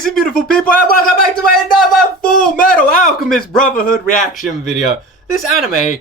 decent, beautiful people, and welcome back to another Full Metal Alchemist Brotherhood reaction video. This anime,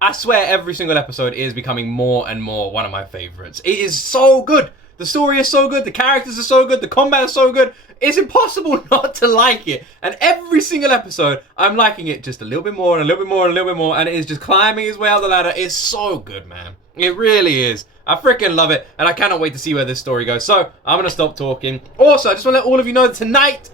I swear every single episode is becoming more and more one of my favorites. It is so good. The story is so good, the characters are so good, the combat is so good. It's impossible not to like it. And every single episode, I'm liking it just a little bit more and a little bit more and a little bit more. And it is just climbing its way out the ladder. It's so good, man. It really is. I freaking love it. And I cannot wait to see where this story goes. So, I'm going to stop talking. Also, I just want to let all of you know that tonight,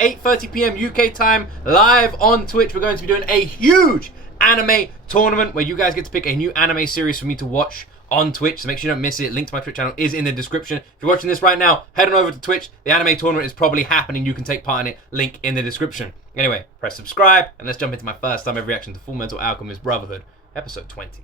8:30 p.m. UK time, live on Twitch, we're going to be doing a huge anime tournament where you guys get to pick a new anime series for me to watch on Twitch, so make sure you don't miss it. Link to my Twitch channel is in the description. If you're watching this right now, head on over to Twitch. The anime tournament is probably happening. You can take part in it. Link in the description. Anyway, press subscribe, and let's jump into my first time ever reaction to Full Metal Alchemist Brotherhood, episode 20.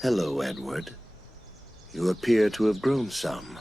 Hello, Edward. You appear to have grown some.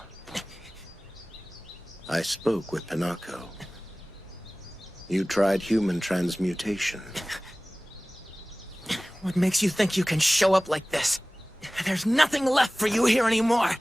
I spoke with Pinocchio. You tried human transmutation. What makes you think you can show up like this? There's nothing left for you here anymore.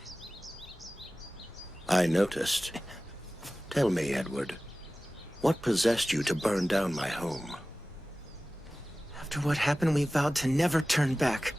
I noticed. Tell me, Edward, what possessed you to burn down my home? After what happened, we vowed to never turn back.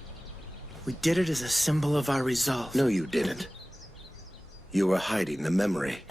We did it as a symbol of our resolve. No, you didn't. You were hiding the memory.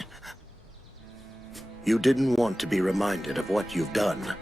You didn't want to be reminded of what you've done,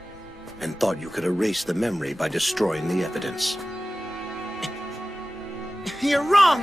and thought you could erase the memory by destroying the evidence. You're wrong!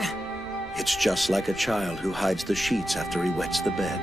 It's just like a child who hides the sheets after he wets the bed.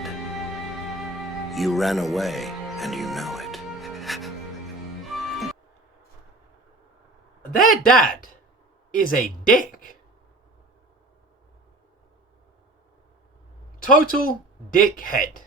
You ran away, and you know it. Their dad is a dick. Total dickhead.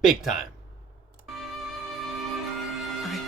Big time.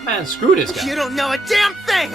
Man, screw this guy. You don't know a damn thing!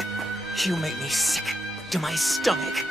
You make me sick to my stomach.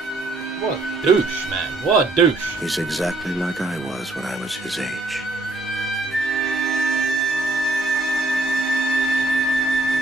What a douche, man. What a douche. He's exactly like I was when I was his age.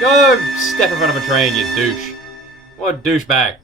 Go step in front of a train, you douche. What a douchebag.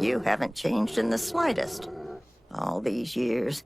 You haven't changed in the slightest. All these years.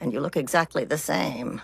And you look exactly the same.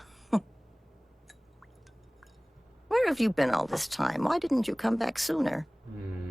Where have you been all this time? Why didn't you come back sooner?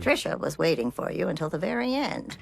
Trisha was waiting for you until the very end.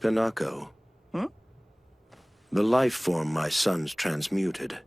Pinocchio. The life form my sons transmuted.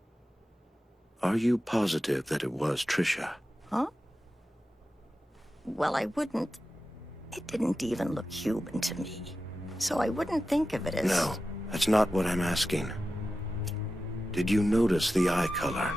Are you positive that it was Trisha? Huh? Well, I wouldn't. It didn't even look human to me. So I wouldn't think of it as... No, that's not what I'm asking. Did you notice the eye color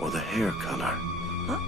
or the hair color? Huh?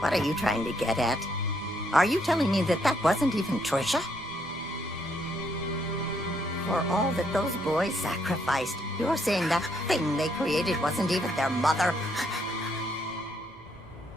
What are you trying to get at? Are you telling me that that wasn't even Trisha? For all that those boys sacrificed, you're saying that thing they created wasn't even their mother?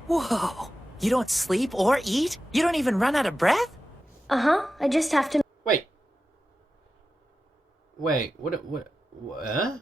Whoa. You don't sleep or eat? You don't even run out of breath? Uh-huh. I just have to... Wait, what, huh?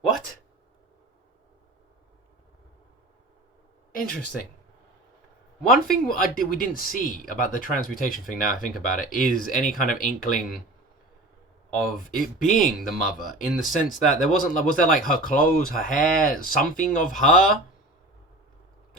What? Interesting. One thing we didn't see about the transmutation thing, now I think about it, is any kind of inkling of it being the mother, in the sense that there wasn't, was there like her clothes, her hair, something of her?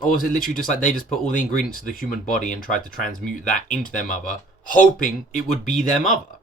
Or was it literally just like they just put all the ingredients of the human body and tried to transmute that into their mother, hoping it would be their mother?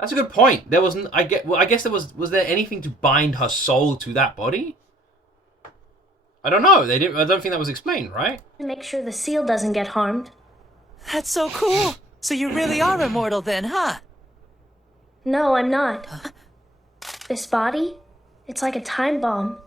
That's a good point. There wasn't, I guess there was there anything to bind her soul to that body? I don't know. They didn't. I don't think that was explained, right? to make sure the seal doesn't get harmed. That's so cool. So you really are immortal then, huh? No, I'm not. This body, it's like a time bomb.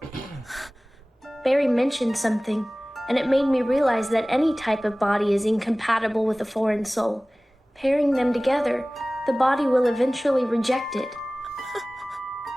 Barry mentioned something, and it made me realize that any type of body is incompatible with a foreign soul. Pairing them together, the body will eventually reject it.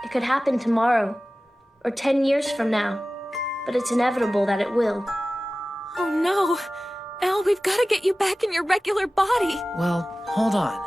It could happen tomorrow, or 10 years from now, but it's inevitable that it will. Oh no! Al, we've got to get you back in your regular body! Well, hold on.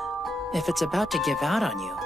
If it's about to give out on you,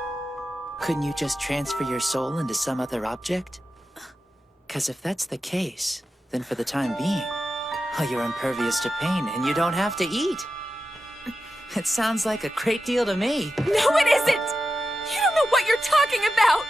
couldn't you just transfer your soul into some other object? 'Cause if that's the case, then for the time being, you're impervious to pain and you don't have to eat. It sounds like a great deal to me. No, it isn't! You don't know what you're talking about!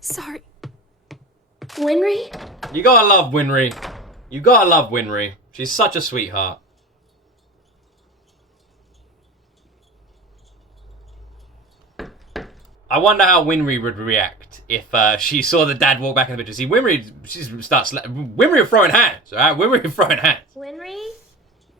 Sorry. Winry? You gotta love Winry. You gotta love Winry. She's such a sweetheart. I wonder how Winry would react if she saw the dad walk back in the picture. See, Winry, she starts... Winry throwing hands, alright? Winry throwing hands. Winry?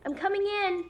I'm coming in.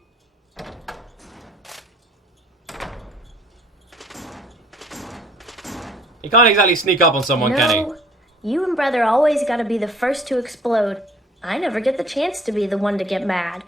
He can't exactly sneak up on someone, can he? No, you and brother always gotta be the first to explode. I never get the chance to be the one to get mad.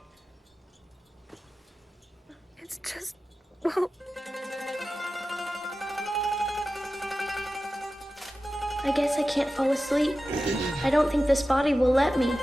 It's just... well... I guess I can't fall asleep. I don't think this body will let me.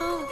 Oh...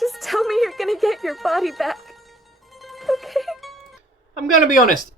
Just tell me you're gonna get your body back. Okay? I'm gonna be honest.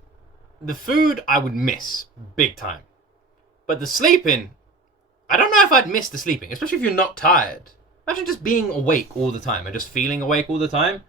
The food I would miss big time. But the sleeping, I don't know if I'd miss the sleeping, especially if you're not tired. Imagine just being awake all the time and just feeling awake all the time.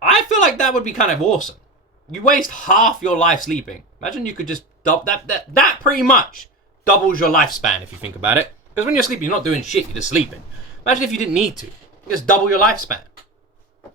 I feel like that would be kind of awesome. You waste half your life sleeping. Imagine you could just double that pretty much doubles your lifespan if you think about it. Because when you're sleeping, you're not doing shit, you're just sleeping. Imagine if you didn't need to. You just double your lifespan. I'm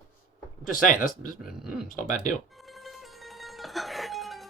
just saying, it's not a bad deal.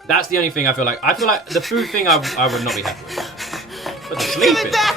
That's the only thing I feel like the food thing I would not be happy with. But the sleeping. Give it back!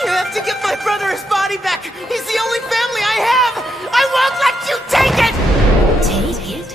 You have to give my brother his body back! He's the only family I have! I won't let you take it! Take it?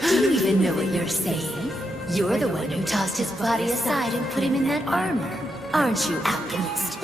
Do you even know what you're saying? You're the one who tossed his body aside and put him in that armor. Aren't you, alchemist?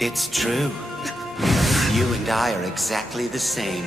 It's true. You and I are exactly the same.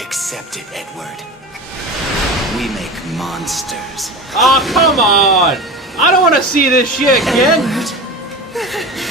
Accept it, Edward. We make monsters. Oh, come on! I don't want to see this shit again! Edward,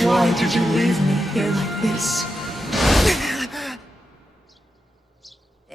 why did you leave me here like this?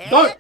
Don't...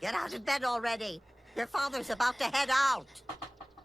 Get out of bed already. Your father's about to head out.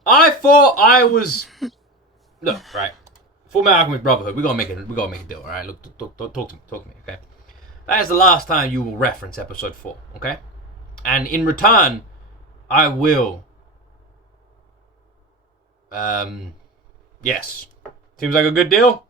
I thought I was... Look, right. FMAB Alchemist Brotherhood, we gotta make a deal, alright? Look, talk to me, okay? That is the last time you will reference episode 4, okay? And in return, I will... Yes. Seems like a good deal?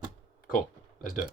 Cool. Let's do it.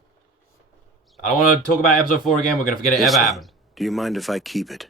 I don't want to talk about episode 4 again. We're going to forget it ever happened. Do you mind if I keep it?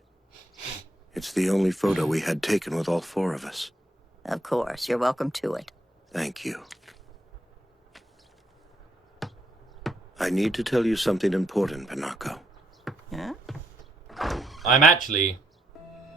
It's the only photo we had taken with all 4 of us. Of course, you're welcome to it. Thank you. I need to tell you something important, Pinocchio. Yeah? I'm actually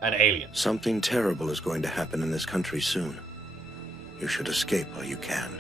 an alien. Something terrible is going to happen in this country soon. You should escape while you can.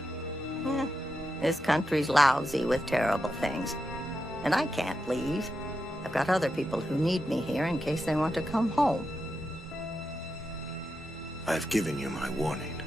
This country's lousy with terrible things. And I can't leave. I've got other people who need me here in case they want to come home. I've given you my warning.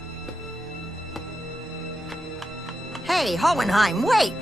Hey, Hohenheim, wait!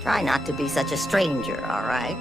Try not to be such a stranger, all right?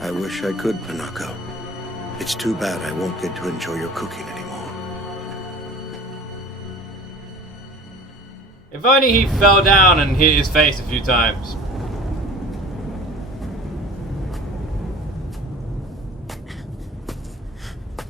I wish I could, Pinocchio. It's too bad I won't get to enjoy your cooking anymore. If only he fell down and hit his face a few times.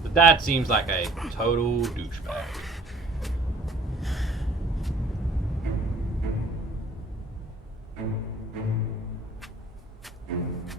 The dad seems like a total douchebag.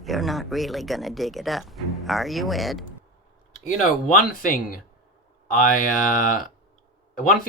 You're not really gonna dig it up, are you, Ed? you know, one thing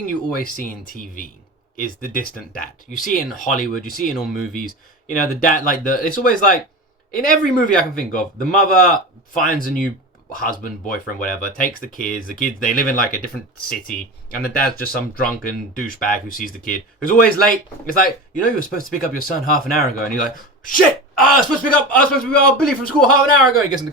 you always see in TV is the distant dad. You see it in Hollywood, you see it in all movies. You know, the dad, like, it's always like, in every movie I can think of, the mother finds a new husband, boyfriend, whatever, takes the kids, they live in like a different city, and the dad's just some drunken douchebag who sees the kid, who's always late. It's like, you know, you were supposed to pick up your son half an hour ago, and you're like, shit! I was supposed to pick up Billy from school half an hour ago. He gets in the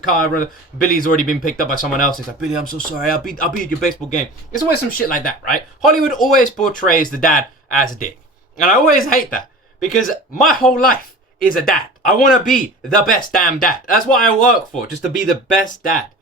car, Billy's already been picked up by someone else. He's like, Billy, I'm so sorry, I'll be at your baseball game. It's always some shit like that, right? Hollywood always portrays the dad as a dick. And I always hate that, because my whole life is a dad. I want to be the best damn dad. That's what I work for, just to be the best dad.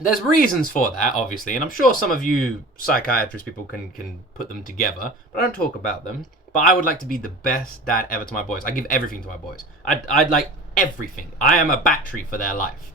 There's reasons for that, obviously, and I'm sure some of you psychiatrist people can put them together, but I don't talk about them. But I would like to be the best dad ever to my boys. I give everything to my boys. I'd like everything. I am a battery for their life.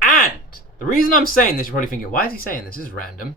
And the reason I'm saying this, you're probably thinking, why is he saying this? This is random.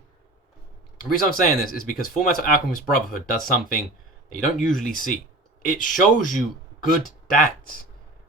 The reason I'm saying this is because FULLMETAL ALCHEMIST BROTHERHOOD does something that you don't usually see. It shows you good dads.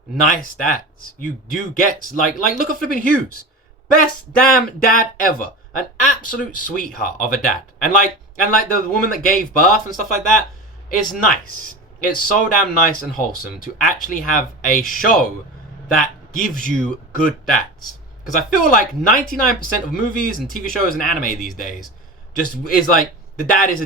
Nice dads. You do get, like look at flipping Hughes. Best damn dad ever. An absolute sweetheart of a dad. And like the woman that gave birth and stuff like that, it's nice. It's so damn nice and wholesome to actually have a show that gives you good dads. Because I feel like 99% of movies and TV shows and anime these days just is like, the dad is a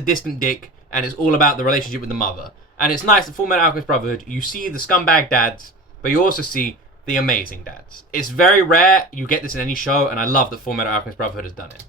distant dick and it's all about the relationship with the mother. And it's nice that FULLMETAL ALCHEMIST BROTHERHOOD, you see the scumbag dads, but you also see the amazing dads. It's very rare you get this in any show, and I love that FULLMETAL ALCHEMIST BROTHERHOOD has done it.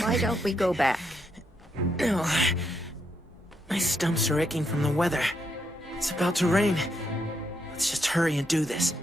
Why don't we go back? No. My stumps are aching from the weather. It's about to rain. Let's just hurry and do this.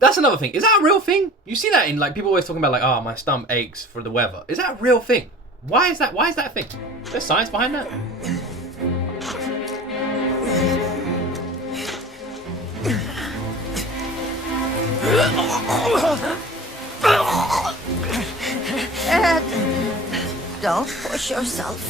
That's another thing. Is that a real thing? You see that in, like, people always talking about, like, oh, my stump aches for the weather. Is that a real thing? Why is that a thing? There's science behind that? Ed, don't push yourself.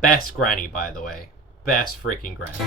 Best granny, by the way. Best freaking granny.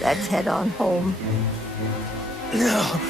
Let's head on home. No.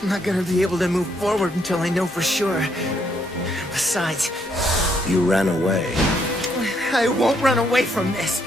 I'm not gonna be able to move forward until I know for sure. Besides, You ran away. I won't run away from this.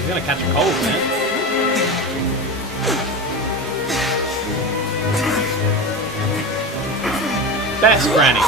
You're gonna catch a cold, man. Best granny.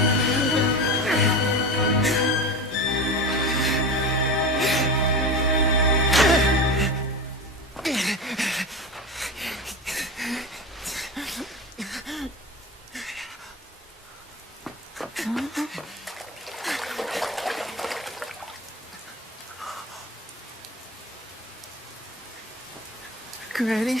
Granny,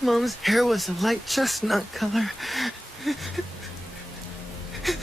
Mom's hair was a light chestnut color.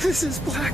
This is black.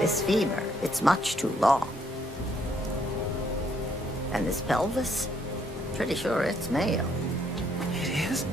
This fever, it's much too long. And this pelvis, pretty sure it's male. It is?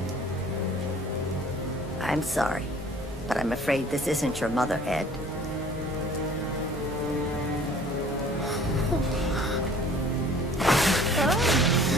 I'm sorry, but I'm afraid this isn't your mother, Ed.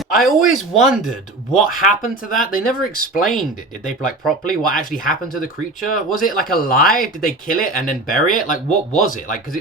I always wondered what happened to that. They never explained it. Did they, like, properly what actually happened to the creature? Was it, like, alive? Did they kill it and then bury it? Like, what was it? Like, because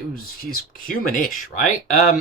it's human-ish, right? I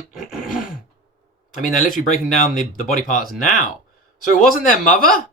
mean, they're literally breaking down the body parts now. So it wasn't their mother?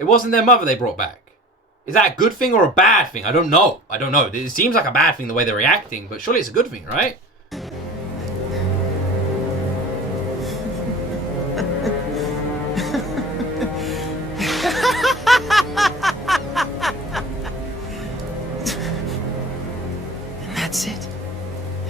It wasn't their mother they brought back. Is that a good thing or a bad thing? I don't know. It seems like a bad thing the way they're reacting, but surely it's a good thing, right?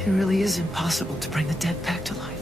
It really is impossible to bring the dead back to life.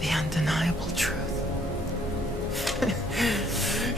The undeniable truth.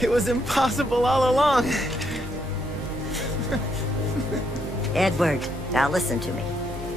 It was impossible all along. Edward, now listen to me.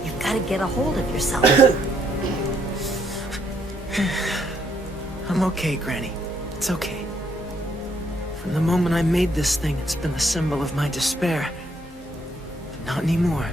You've got to get a hold of yourself. I'm okay, Granny. It's okay. From the moment I made this thing, it's been the symbol of my despair. But not anymore.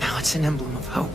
Now it's an emblem of hope.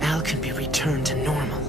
Al can be returned to normal.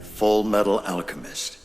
Full Metal Alchemist.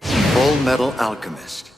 Full Metal Alchemist.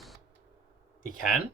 He can?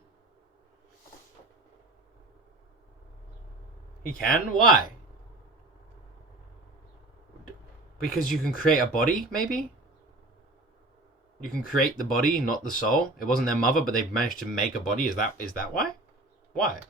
He can? Why? Because you can create a body, maybe? You can create the body, not the soul. It wasn't their mother, but they've managed to make a body. Is that why? Why?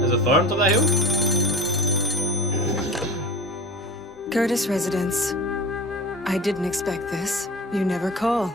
There's a thorn on top of that hill? Curtis residence. I didn't expect this. You never call.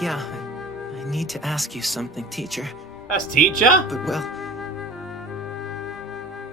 Yeah, I need to ask you something, teacher. That's teacher? But, well...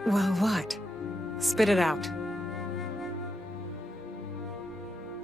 Well, what? Spit it out.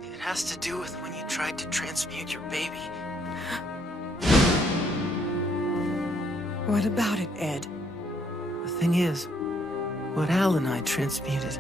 It has to do with when you tried to transmute your baby. What about it, Ed? The thing is, what Al and I transmuted,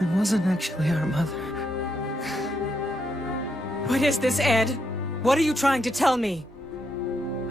it wasn't actually our mother. What is this, Ed? What are you trying to tell me?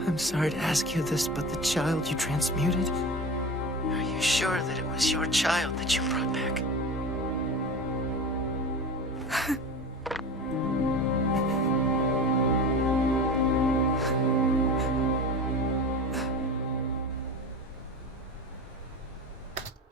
I'm sorry to ask you this, but the child you transmuted, are you sure that it was your child that you brought back?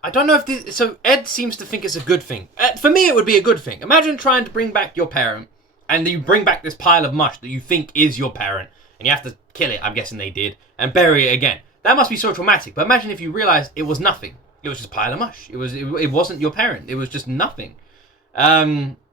I don't know if this... So Ed seems to think it's a good thing. For me, it would be a good thing. Imagine trying to bring back your parent, and you bring back this pile of mush that you think is your parent, and you have to kill it, I'm guessing they did, and bury it again. That must be so traumatic. But imagine if you realized it was nothing. It was just a pile of mush. It wasn't your parent. It was just nothing.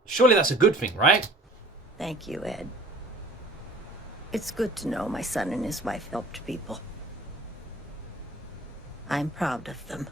Surely that's a good thing, right? Thank you, Ed. It's good to know my son and his wife helped people. I'm proud of them.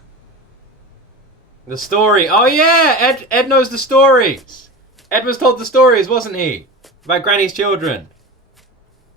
The story. Oh yeah, Ed knows the stories. Ed was told the stories, wasn't he? About Granny's children.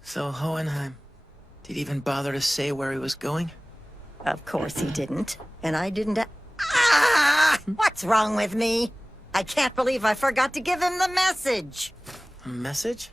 So Hohenheim, did he even bother to say where he was going? Of course he didn't. And I didn't... What's wrong with me? I can't believe I forgot to give him the message. A message?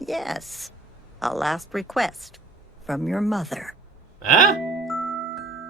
Yes. A last request from your mother. Huh?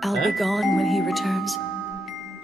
I'll be gone when he returns.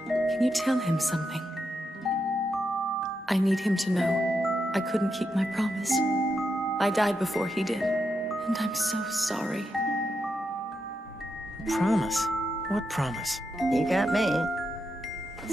Can you tell him something? I need him to know I couldn't keep my promise. I died before he did, and I'm so sorry. Promise? What promise? You got me.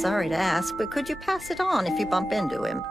Sorry to ask, but could you pass it on if you bump into him?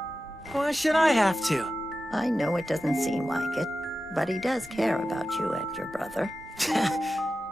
Why should I have to? I know it doesn't seem like it, but he does care about you and your brother.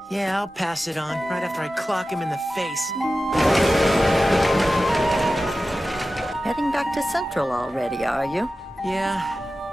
Yeah, I'll pass it on, right after I clock him in the face. Heading back to Central already, are you? Yeah,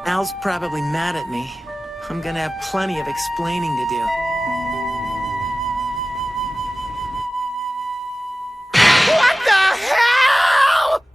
Al's probably mad at me. I'm gonna have plenty of explaining to do. What the hell?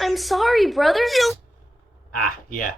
I'm sorry, brother. Yeah.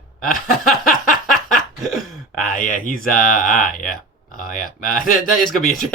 Yeah, he's, yeah. Yeah. That is gonna be it.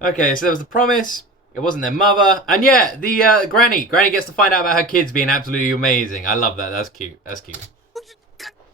Okay, so there was the promise. It wasn't their mother. And yeah, the Granny. Granny gets to find out about her kids being absolutely amazing. I love that. That's cute. That's cute.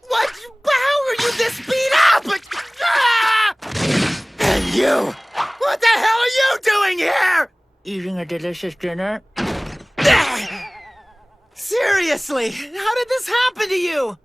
What? How are you this beat up? And you! What the hell are you doing here? Eating a delicious dinner. Seriously, how did this happen to you?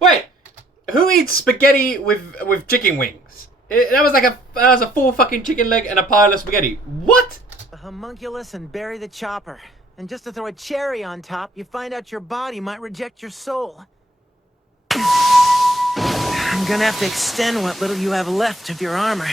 Wait, who eats spaghetti with chicken wings? That was a full fucking chicken leg and a pile of spaghetti. What? A homunculus and bury the chopper. And just to throw a cherry on top, you find out your body might reject your soul. I'm gonna have to extend what little you have left of your armor.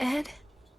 Ed,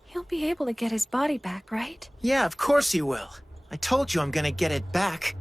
he'll be able to get his body back, right? Yeah, of course he will. I told you I'm gonna get it back.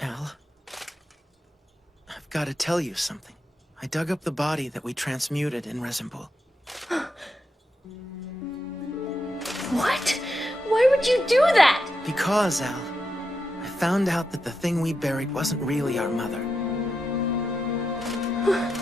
Al, I've got to tell you something. I dug up the body that we transmuted in Resin Pool. What? Why would you do that? Because, Al, I found out that the thing we buried wasn't really our mother. But,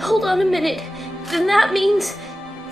hold on a minute. Then that means...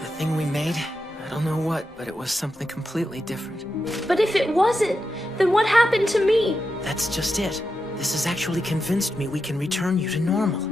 The thing we made? I don't know what, but it was something completely different. But if it wasn't, then what happened to me? That's just it. This has actually convinced me we can return you to normal.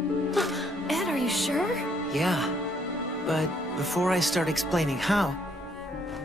Ed, are you sure? Yeah, but before I start explaining how...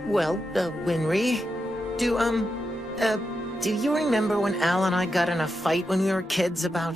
Well, Winry, do you remember when Al and I got in a fight when we were kids about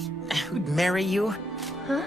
who'd marry you? Huh?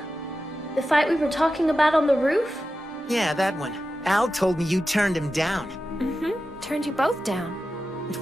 The fight we were talking about on the roof? Yeah, that one. Al told me you turned him down. Mm-hmm. Turned you both down.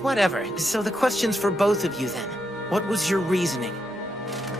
Whatever. So the question's for both of you then. What was your reasoning?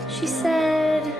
She said...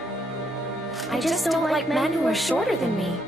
I just don't like men who are shorter than me.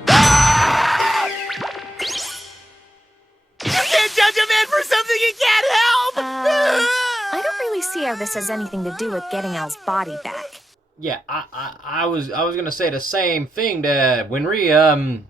You can't judge a man for something he can't help! I don't really see how this has anything to do with getting Al's body back. Yeah, I was gonna say the same thing there, Winry.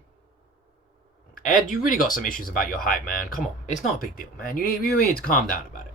Ed, you really got some issues about your height, man. Come on, it's not a big deal, man. You need to calm down about it.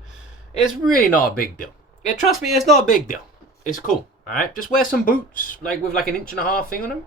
It's really not a big deal. Yeah, trust me, it's not a big deal. It's cool, alright? Just wear some boots, like with like an 1.5 inch thing on them.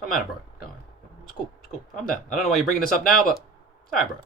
Don't matter, bro. Go on. It's cool, it's cool. Calm down. I don't know why you're bringing this up now, but it's alright, bro.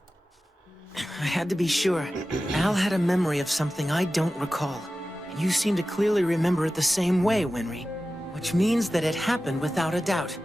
I had to be sure. Al had a memory of something I don't recall. And you seem to clearly remember it the same way, Winry. Which means that it happened without a doubt.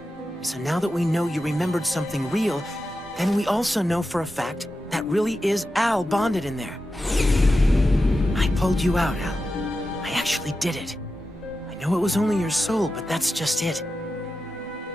So now that we know you remembered something real, then we also know for a fact that really is Al bonded in there. I pulled you out, Al. I actually did it. I know it was only your soul, but that's just it.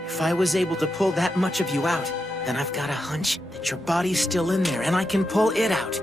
If I was able to pull that much of you out, then I've got a hunch that your body's still in there and I can pull it out.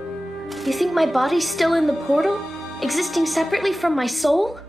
You think my body's still in the portal? Existing separately from my soul?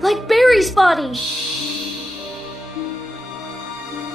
Like Barry's body!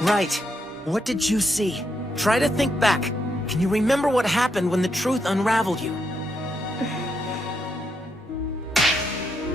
Right. What did you see? Try to think back. Can you remember what happened when the truth unraveled you?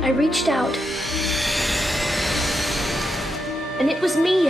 I reached out. And it was me.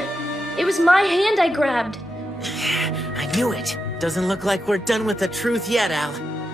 It was my hand I grabbed. I knew it. Doesn't look like we're done with the truth yet, Al.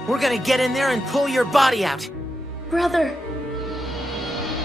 We're gonna get in there and pull your body out. Brother.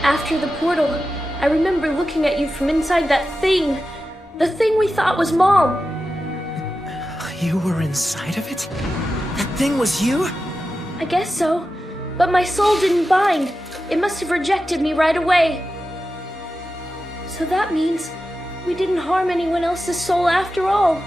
After the portal, I remember looking at you from inside that thing. The thing we thought was Mom. You were inside of it? That thing was you? I guess so. But my soul didn't bind. It must have rejected me right away. So that means we didn't harm anyone else's soul after all.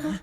Huh?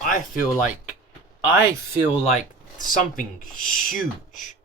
I feel like something huge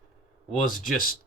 was just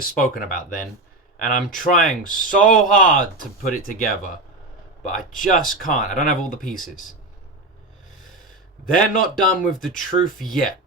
spoken about then, and I'm trying so hard to put it together, but I just can't. I don't have all the pieces. They're not done with the truth yet.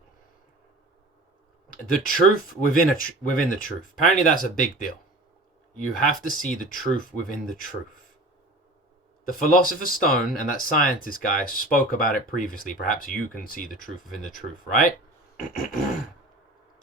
The truth within the truth. Apparently that's a big deal. You have to see the truth within the truth. The Philosopher's Stone and that scientist guy spoke about it previously. Perhaps you can see the truth within the truth, right?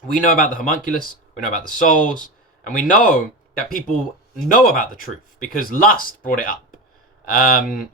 We know about the homunculus, we know about the souls, and we know that people know about the truth because Lust brought it up.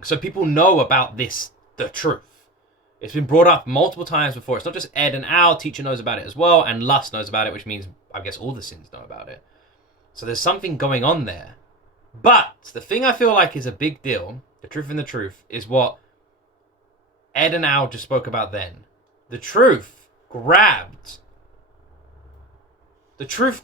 So people know about this, the truth. It's been brought up multiple times before. It's not just Ed and Al. Teacher knows about it as well, and Lust knows about it, which means, I guess, all the Sins know about it. So there's something going on there. But the thing I feel like is a big deal, the truth and the truth, is what Ed and Al just spoke about then. The truth grabbed. The truth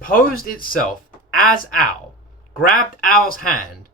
posed itself as Al, grabbed Al's hand,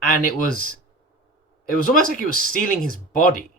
and it was almost like it was stealing his body.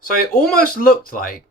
So it almost looked like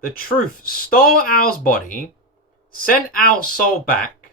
the truth stole Al's body, sent Al's soul back,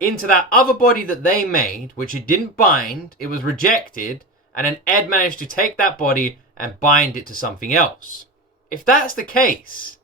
into that other body that they made, which it didn't bind, it was rejected, and then Ed managed to take that body and bind it to something else. If that's the case,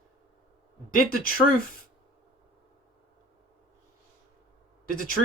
did the truth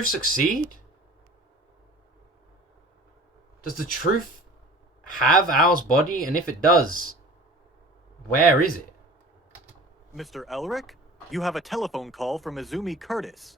succeed? Does the truth have Al's body? And if it does, where is it? Mr. Elric, you have a telephone call from Izumi Curtis.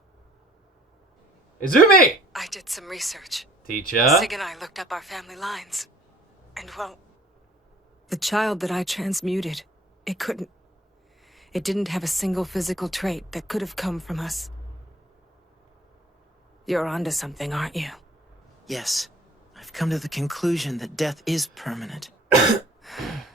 Izumi! I did some research. Teacher. Sig and I looked up our family lines. And well, the child that I transmuted, it didn't have a single physical trait that could have come from us. You're onto something, aren't you? Yes. I've come to the conclusion that death is permanent.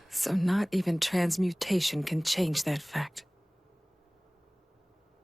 So not even transmutation can change that fact.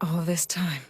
All this time,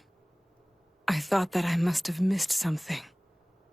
I thought that I must have missed something.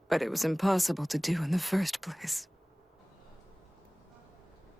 But it was impossible to do in the first place.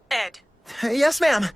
Ed. Yes, ma'am.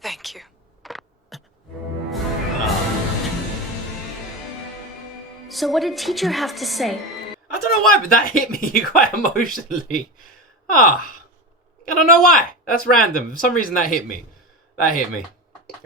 Thank you. So what did teacher have to say? I don't know why, but that hit me quite emotionally. I don't know why. That's random. For some reason, that hit me. I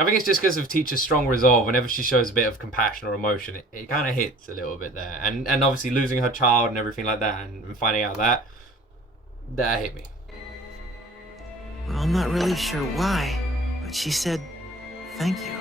think it's just because of teacher's strong resolve. Whenever she shows a bit of compassion or emotion, it kind of hits a little bit there. And obviously losing her child and everything like that, and finding out that hit me. Well, I'm not really sure why, but she said, thank you.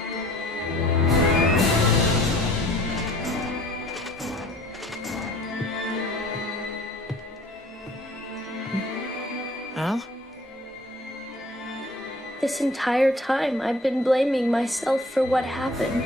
Al? This entire time, I've been blaming myself for what happened.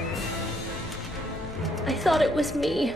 I thought it was me.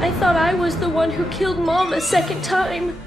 I thought I was the one who killed Mom a second time.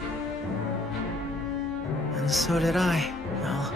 And so did I, Al.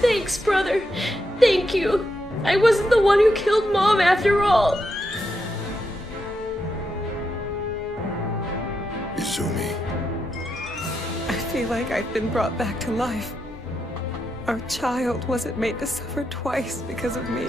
Thanks, brother. Thank you. I wasn't the one who killed Mom after all. Izumi. I feel like I've been brought back to life. Our child wasn't made to suffer twice because of me.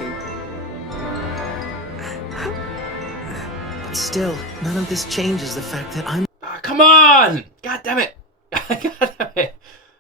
But still, none of this changes the fact that I'm... Oh, come on! God damn it! God damn it!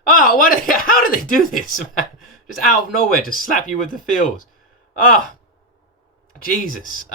Oh, how do they do this, man? Just out of nowhere, just slap you with the feels. Jesus.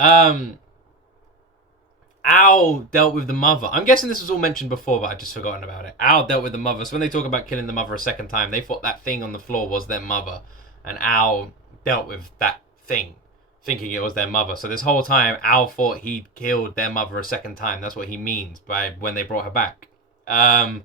Al dealt with the mother. I'm guessing this was all mentioned before, but I've just forgotten about it. Al dealt with the mother. So when they talk about killing the mother a second time, they thought that thing on the floor was their mother. And Al dealt with that thing, thinking it was their mother. So this whole time, Al thought he'd killed their mother a second time. That's what he means by when they brought her back. Quite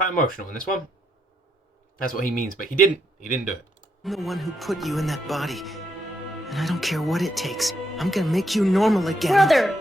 emotional in this one. That's what he means, but he didn't. He didn't do it. I'm the one who put you in that body. And I don't care what it takes. I'm gonna make you normal again. Brother,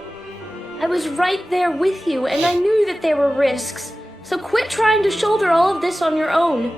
I was right there with you, and I knew that there were risks. So quit trying to shoulder all of this on your own.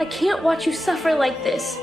I can't watch you suffer like this.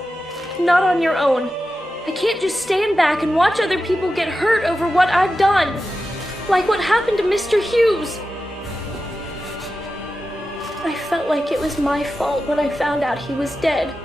Not on your own. I can't just stand back and watch other people get hurt over what I've done. Like what happened to Mr. Hughes. I felt like it was my fault when I found out he was dead.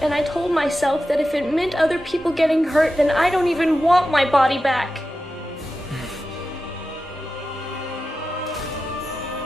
And I told myself that if it meant other people getting hurt, then I don't even want my body back.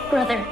Brother,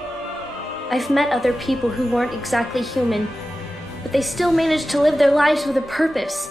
I've met other people who weren't exactly human, but they still managed to live their lives with a purpose.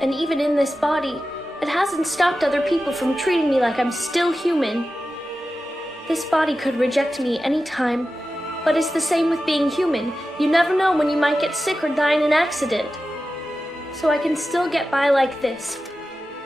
And even in this body, it hasn't stopped other people from treating me like I'm still human. This body could reject me anytime, but it's the same with being human. You never know when you might get sick or die in an accident. So I can still get by like this.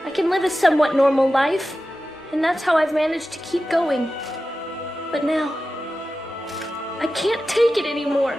I can live a somewhat normal life, and that's how I've managed to keep going. But now, I can't take it anymore.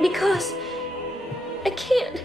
Because I can't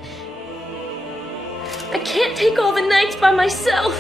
take all the nights by myself.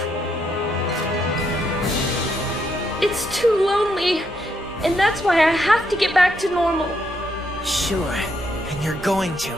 It's too lonely, and that's why I have to get back to normal. Sure, and you're going to.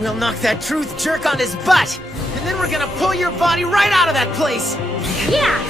We'll knock that truth jerk on his butt, and then we're gonna pull your body right out of that place! Yeah!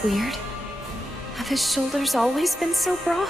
That's weird. Have his shoulders always been so broad?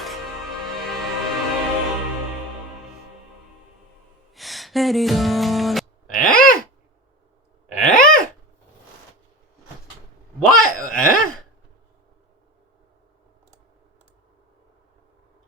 Let it all. Eh? Eh? Why? Eh?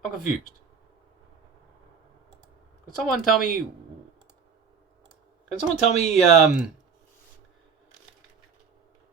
I'm confused. Can someone tell me?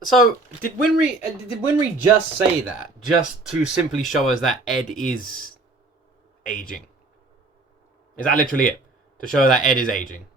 So did Winry just say that just to simply show us that Ed is aging? Is that literally it? To show that Ed is aging?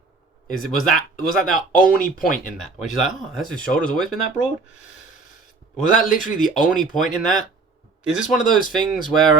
Was that the only point in that? When she's like, oh, has his shoulders always been that broad? Was that literally the only point in that? Is this one of those things where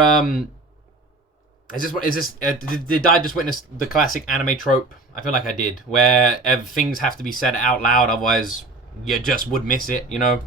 did I just witness the classic anime trope? I feel like I did, where things have to be said out loud, otherwise you just would miss it, you know?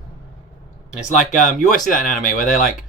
It's like, you always see that in anime, where they're like,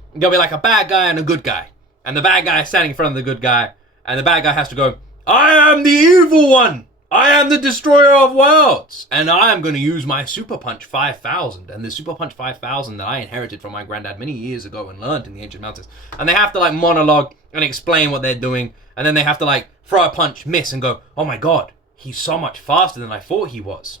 there'll be like a bad guy and a good guy, and the bad guy is standing in front of the good guy, and the bad guy has to go, I am the evil one! I am the destroyer of worlds, and I am going to use my Super Punch 5000, and the Super Punch 5000 that I inherited from my granddad many years ago and learned in the Ancient Mountains. And they have to like monologue and explain what they're doing, and then they have to like throw a punch, miss, and go, oh my god, he's so much faster than I thought he was.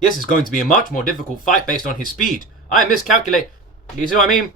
This is going to be a much more difficult fight based on his speed. I miscalculate. You see what I mean?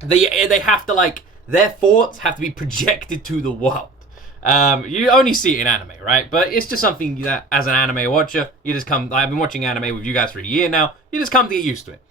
They have to like, their thoughts have to be projected to the world. You only see it in anime, right? But it's just something that, as an anime watcher, you just come... I've been watching anime with you guys for a year now. You just come to get used to it.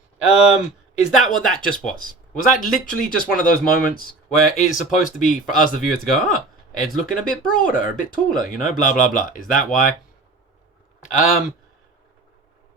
Is that what that just was? Was that literally just one of those moments where it's supposed to be for us, the viewer, to go, oh, Ed's looking a bit broader, a bit taller, you know, blah, blah, blah. Is that why?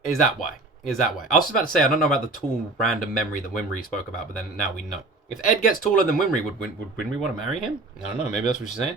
Is that why? I was just about to say, I don't know about the tall random memory that Winry spoke about, but then now we know. If Ed gets taller than Winry, would Winry want to marry him? I don't know, maybe that's what she's saying.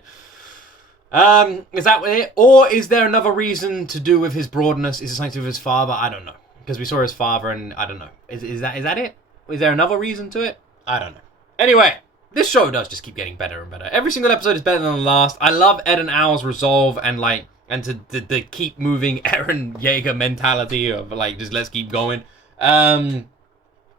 Is that it? Or is there another reason to do with his broadness? Is it something to do with his father? I don't know. Because we saw his father and I don't know. Is that it? Is there another reason to it? I don't know. Anyway, this show does just keep getting better and better. Every single episode is better than the last. I love Ed and Al's resolve and like, and to keep moving Eren Yeager mentality of like, just let's keep going. I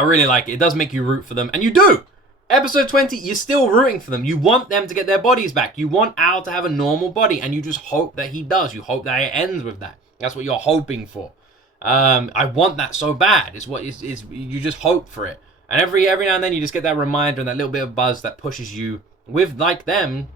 really like it. It does make you root for them. And you do! Episode 20, you're still rooting for them. You want them to get their bodies back. You want Al to have a normal body, and you just hope that he does. You hope that it ends with that. That's what you're hoping for. I want that so bad. It's what is you just hope for it. And every now and then you just get that reminder and that little bit of buzz that pushes you with like them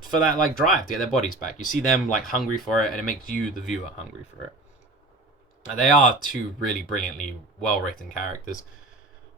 for that like drive to get their bodies back. You see them like hungry for it, and it makes you, the viewer, hungry for it. And they are two really brilliantly well-written characters.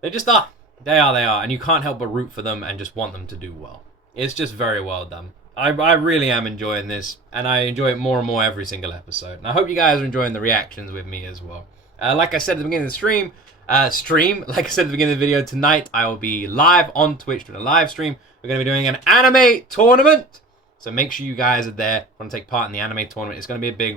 They just are. They are, and you can't help but root for them and just want them to do well. It's just very well done. I really am enjoying this, and I enjoy it more and more every single episode. And I hope you guys are enjoying the reactions with me as well. Like I said at the beginning of the stream, like I said at the beginning of the video, tonight I will be live on Twitch doing a live stream. We're going to be doing an anime tournament. So make sure you guys are there. Want to take part in the anime tournament. It's going to be a big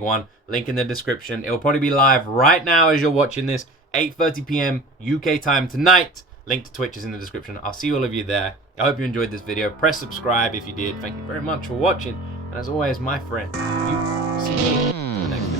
one. Link in the description. It will probably be live right now as you're watching this. 8:30 p.m. UK time tonight. Link to Twitch is in the description. I'll see all of you there. I hope you enjoyed this video. Press subscribe if you did. Thank you very much for watching. And as always, my friend, you see me in the next video.